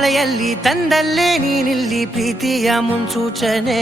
ಮಳೆಯಲ್ಲಿ ತಂದಲ್ಲೇ ನೀನಿಲ್ಲಿ ಪ್ರೀತಿಯ ಮುನ್ಸೂಚನೆ.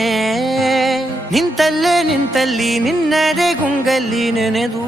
ನಿಂತಲ್ಲಿ ನಿನ್ನದೇ ಗುಂಗಲ್ಲಿ ನೆನೆದು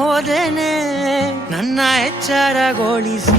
ಹೋದೆನೆ. ನನ್ನ ಎಚ್ಚರಗೊಳಿಸಿ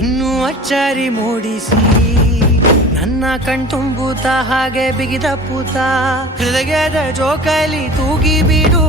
ಇನ್ನೂ ಅಚ್ಚರಿ ಮೂಡಿಸಿ ನನ್ನ ಕಣ್ತುಂಬುತ್ತ ಹಾಗೆ ಬಿಗಿದ ಪೂತ ಹೃದಯದ ಜೋಕಾಲಿ ತೂಗಿ ಬಿಡು.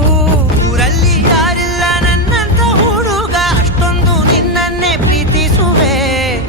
ಊರಲ್ಲಿ ಯಾರಿಲ್ಲ ನನ್ನಂತ ಹುಡುಗ, ಅಷ್ಟೊಂದು ನಿನ್ನನ್ನೇ ಪ್ರೀತಿಸುವೆ.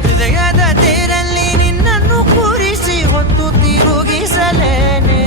ಹೃದಯದ ತೇರಲ್ಲಿ ನಿನ್ನನ್ನು ಕೂರಿಸಿ ಹೊತ್ತು ತಿರುಗಿಸಲೇನೆ.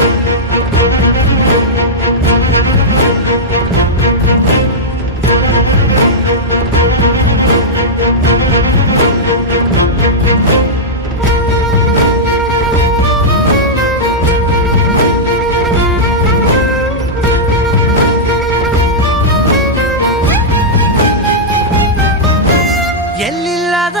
ಎಲ್ಲಿಲ್ಲದ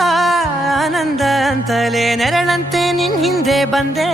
ಆನಂದ ಅಂತಲೇ ನೆರಳಂತೆ ನಿನ್ ಹಿಂದೆ ಬಂದೆ.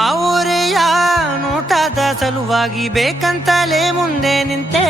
ಆ ಊರೆಯ ನೋಟದ ಸಲುವಾಗಿ ಬೇಕಂತಲೇ ಮುಂದೆ ನಿಂತೆ.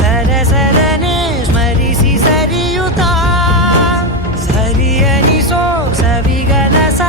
ಸರಸರನೆ ಸ್ಮರಿಸಿ ಸರಿಯುತ್ತಾ ಸರಿಯನಿಸೋ ಸವಿಗನಸ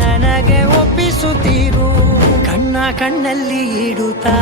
ನನಗೆ ಒಪ್ಪಿಸುತ್ತೀರು. ಕಣ್ಣಲ್ಲಿ ಇಡುತ್ತಾ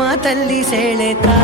ಮಾತಲ್ಲಿ ಸೆಳೆತಾ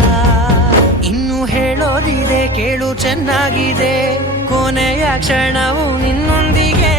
ಇನ್ನು ಹೇಳೋದಿದೆ ಕೇಳು ಚೆನ್ನಾಗಿದೆ. ಕೊನೆಯ ಕ್ಷಣವು ನಿನ್ನೊಂದಿಗೆ.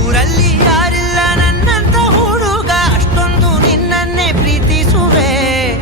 ಊರಲ್ಲಿ ಯಾರಿಲ್ಲ ನನ್ನಂತ ಹುಡುಗ, ಅಷ್ಟೊಂದು ನಿನ್ನನ್ನೇ ಪ್ರೀತಿಸುವೆ.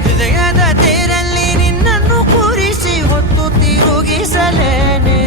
ಹೃದಯದ ತೇರಲ್ಲಿ ನಿನ್ನನ್ನು ಕೂರಿಸಿ ಹೊತ್ತು ತಿರುಗಿಸಲೇನೆ.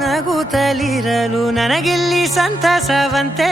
ನಗುತ್ತಲಿರಲು ನನಗಿಲ್ಲಿ ಸಂತಸವಂತೆ.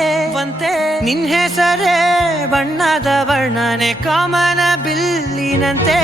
ನಿನ್ ಹೆಸರೇ ಬಣ್ಣದ ವರ್ಣನೆ ಕಾಮನ ಬಿಲ್ಲಿನಂತೆ.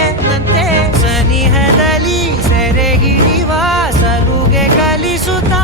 ಸನಿಹದಲ್ಲಿ ಸೆರೆ ಹಿಡಿಯುವ ಸಲುಗೆ ಕಲಿಸುತ್ತಾ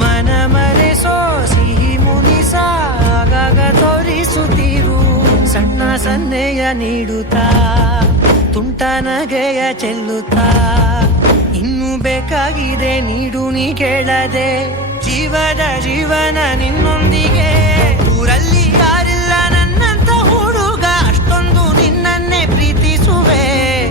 ಮನ ಮರೆಸೋ ಸಿಹಿ ಮುನಿಸ ಆಗಾಗ ತೋರಿಸುತ್ತೀರು. ಸಣ್ಣ ಸನ್ನೆಯ ನೀಡುತ್ತಾ ತುಂಟ ನಗೆಯ ಚೆಲ್ಲುತ್ತಾ ಇನ್ನು ಬೇಕಾಗಿದೆ ನೀಡು ನೀ ಕೇಳದೆ. ಜೀವನ ನಿನ್ನೊಂದಿಗೆ.